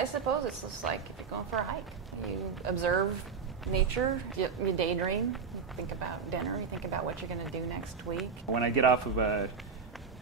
I suppose it's just like if you're going for a hike. You observe nature, you daydream, you think about dinner, you think about what you're going to do next week. When I get off of a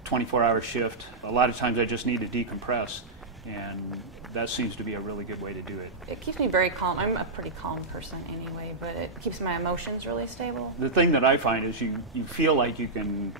24-hour shift, a lot of times I just need to decompress, and that seems to be a really good way to do it. It keeps me very calm. I'm a pretty calm person anyway, but it keeps my emotions really stable. The thing that I find is you feel like you can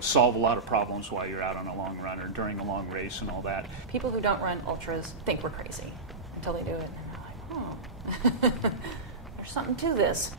solve a lot of problems while you're out on a long run or during a long race and all that. People who don't run ultras think we're crazy until they do it, and they're like, oh, there's something to this.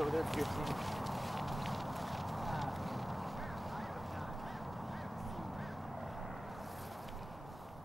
Over there, 15.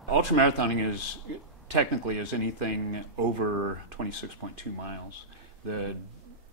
Ultramarathoning is technically is anything over 26.2 miles. The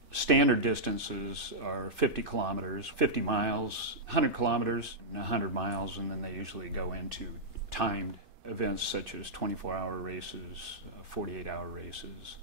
standard distances are 50 kilometers, 50 miles, 100 kilometers, 100 miles, and then they usually go into timed events such as 24-hour races, 48-hour races,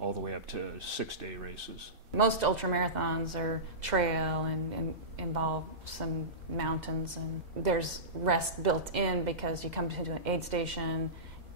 all the way up to 6-day races. Most ultramarathons are trail and involve some mountains, and there's rest built in because you come to an aid station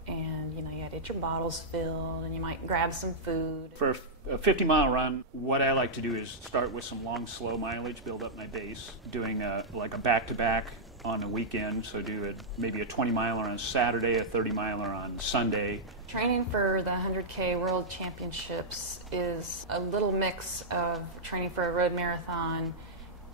and you gotta get your bottles filled and you might grab some food. For a 50-mile run, what I like to do is start with some long, slow mileage, build up my base, doing like a back-to-back on the weekend, so do maybe a 20-miler on Saturday, a 30-miler on Sunday. Training for the 100K World Championships is a little mix of training for a road marathon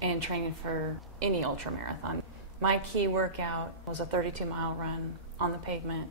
and training for any ultramarathon. My key workout was a 32-mile run on the pavement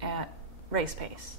at race pace,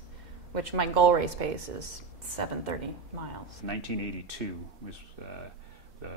which my goal race pace is 7:30 miles. 1982 was the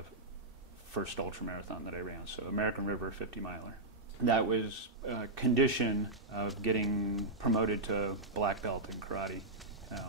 first ultramarathon that I ran, so American River 50-miler. That was a condition of getting promoted to black belt in karate.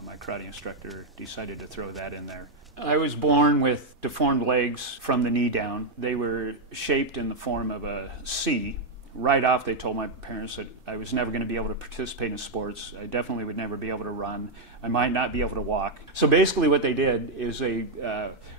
My karate instructor decided to throw that in there. I was born with deformed legs from the knee down. They were shaped in the form of a C. Right off, they told my parents that I was never going to be able to participate in sports. I definitely would never be able to run. I might not be able to walk. So basically what they did is they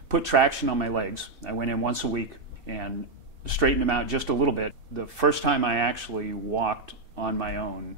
put traction on my legs. I went in once a week and straightened them out just a little bit. The first time I actually walked on my own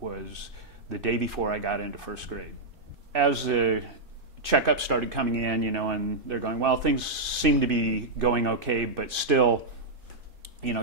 was the day before I got into first grade. As the checkups started coming in, and they're going, well, things seem to be going okay, but still,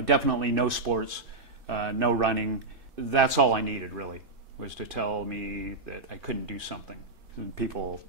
definitely no sports, no running. That's all I needed, really, was to tell me that I couldn't do something. And people,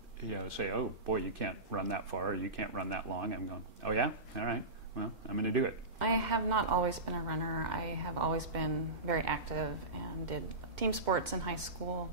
say, oh, boy, you can't run that far, or you can't run that long. I'm going, oh, yeah? All right. Well, I'm going to do it. I have not always been a runner. I have always been very active and did team sports in high school.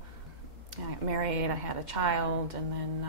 I got married, I had a child, and then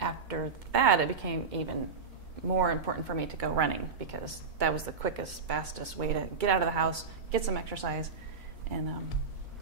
after that it became even more important for me to go running because that was the quickest, fastest way to get out of the house, get some exercise, and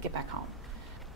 get back home.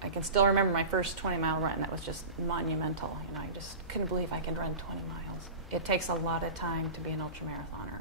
I can still remember my first 20-mile run. That was just monumental. I just couldn't believe I could run 20 miles. It takes a lot of time to be an ultramarathoner.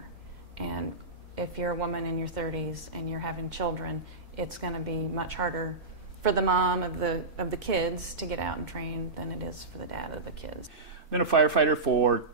And if you're a woman in your 30s and you're having children, it's going to be much harder for the mom of the kids to get out and train than it is for the dad of the kids. I've been a firefighter for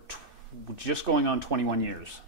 just going on 21 years.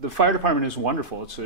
The fire department is wonderful. It's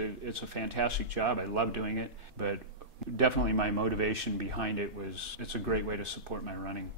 a fantastic job. I love doing it, but definitely my motivation behind it was it's a great way to support my running.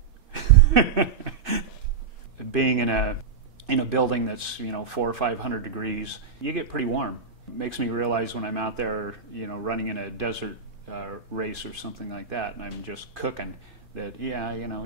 Being in a building that's 400 or 500 degrees, you get pretty warm. It makes me realize when I'm out there, running in a desert race or something like that, and I'm just cooking, that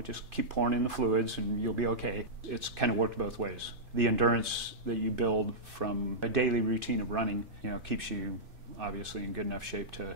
just keep pouring in the fluids and you'll be okay. It's kind of worked both ways. The endurance that you build from a daily routine of running, keeps you obviously in good enough shape to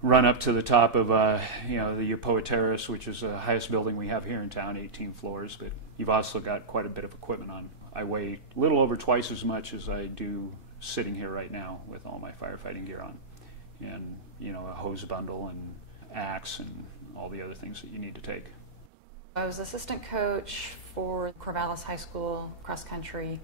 run up to the top of the Yopoa Terrace, which is the highest building we have here in town, 18 floors, but you've also got quite a bit of equipment on. I weigh a little over twice as much as I do sitting here right now with all my firefighting gear on, and a hose bundle and axe and all the other things that you need to take. I was assistant coach for Corvallis High School cross country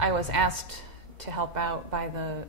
I was asked to help out by the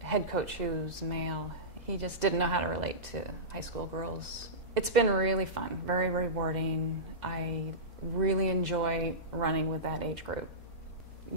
head coach, who's male. He just didn't know how to relate to high school girls. It's been really fun, very rewarding. I really enjoy running with that age group.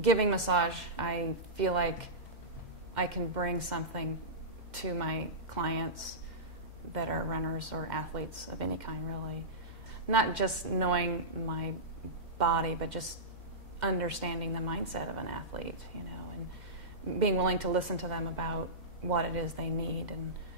Giving massage, I feel like I can bring something to my clients that are runners or athletes of any kind, really. Not just knowing my body, but just understanding the mindset of an athlete, and being willing to listen to them about what it is they need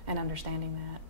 and understanding that.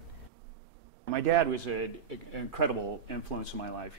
My dad was an incredible influence in my life.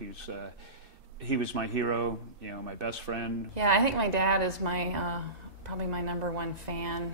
He was my hero, my best friend. Yeah, I think my dad is probably my number one fan.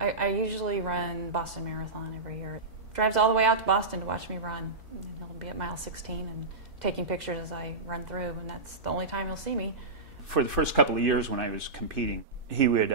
I usually run Boston Marathon every year. Drives all the way out to Boston to watch me run. He'll be at mile 16 and taking pictures as I run through, and that's the only time he'll see me. For the first couple of years when I was competing, he would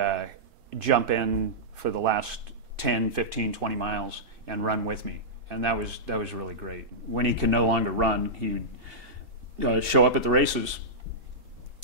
jump in for the last 10, 15, 20 miles and run with me, and that was really great. When he could no longer run, he would show up at the races,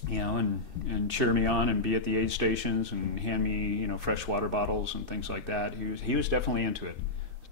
and cheer me on and be at the aid stations and hand me, fresh water bottles and things like that. He was definitely into it.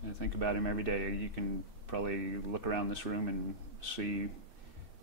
I think about him every day. You can probably look around this room and see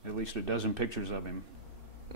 at least a dozen pictures of him.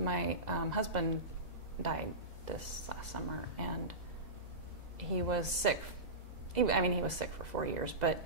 My husband died this last summer, and he was sick. He was sick for 4 years, but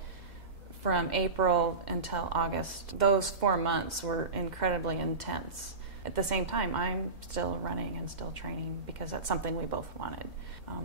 from April until August, those 4 months were incredibly intense. At the same time, I'm still running and still training because that's something we both wanted.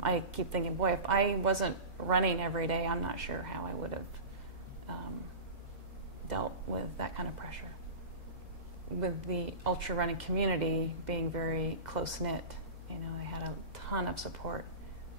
I keep thinking, boy, if I wasn't running every day, I'm not sure how I would have dealt with that kind of pressure. With the ultra running community being very close-knit, I had a ton of support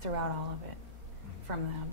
throughout all of it from them.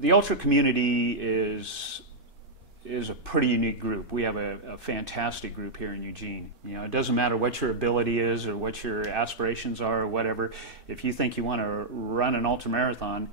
The ultra community is a pretty unique group. We have a fantastic group here in Eugene. It doesn't matter what your ability is or what your aspirations are or whatever. If you think you want to run an ultramarathon,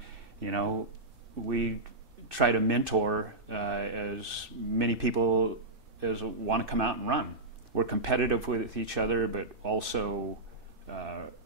we try to mentor as many people as want to come out and run. We're competitive with each other, but also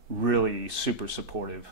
really super supportive.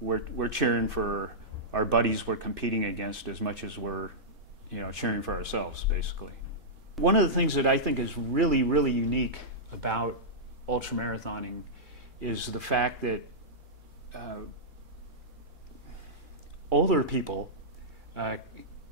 We're cheering for our buddies we're competing against as much as we're cheering for ourselves, basically. One of the things that I think is really, really unique about ultramarathoning is the fact that older people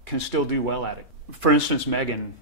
can still do well at it. For instance, Meghan,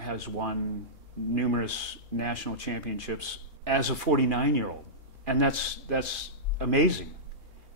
has won numerous national championships as a 49-year-old, and that's amazing.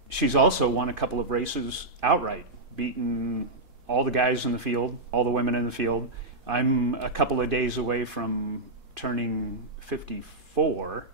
She's also won a couple of races outright, beaten all the guys in the field, all the women in the field. I'm a couple of days away from turning 54,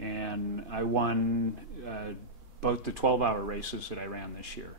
and I won both the 12-hour races that I ran this year.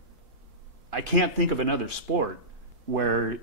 I can't think of another sport where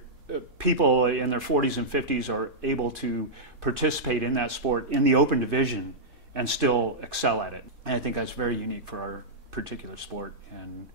people in their 40s and 50s are able to participate in that sport in the open division and still excel at it. And I think that's very unique for our particular sport, and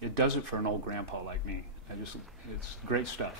it does it for an old grandpa like me. It's great stuff.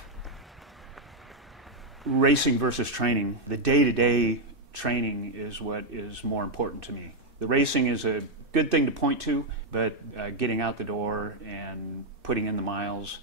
Racing versus training. The day-to-day training is what is more important to me. The racing is a good thing to point to, but getting out the door and putting in the miles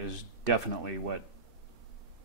is definitely what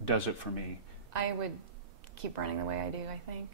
does it for me. I would keep running the way I do, I think.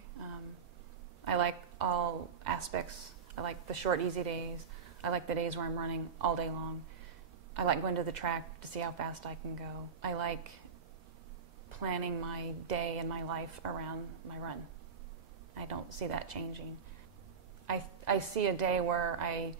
I like all aspects. I like the short, easy days. I like the days where I'm running all day long. I like going to the track to see how fast I can go. I like planning my day and my life around my run. I don't see that changing. I see a day where I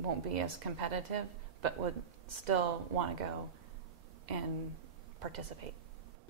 won't be as competitive, but would still want to go and participate.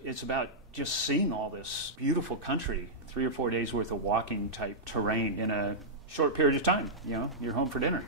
It's about just seeing all this beautiful country, 3 or 4 days worth of walking type terrain in a short period of time. You're home for dinner.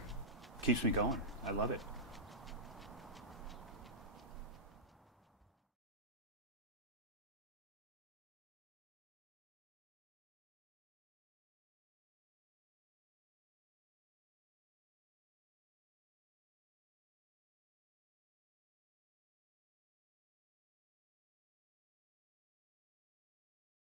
Keeps me going. I love it.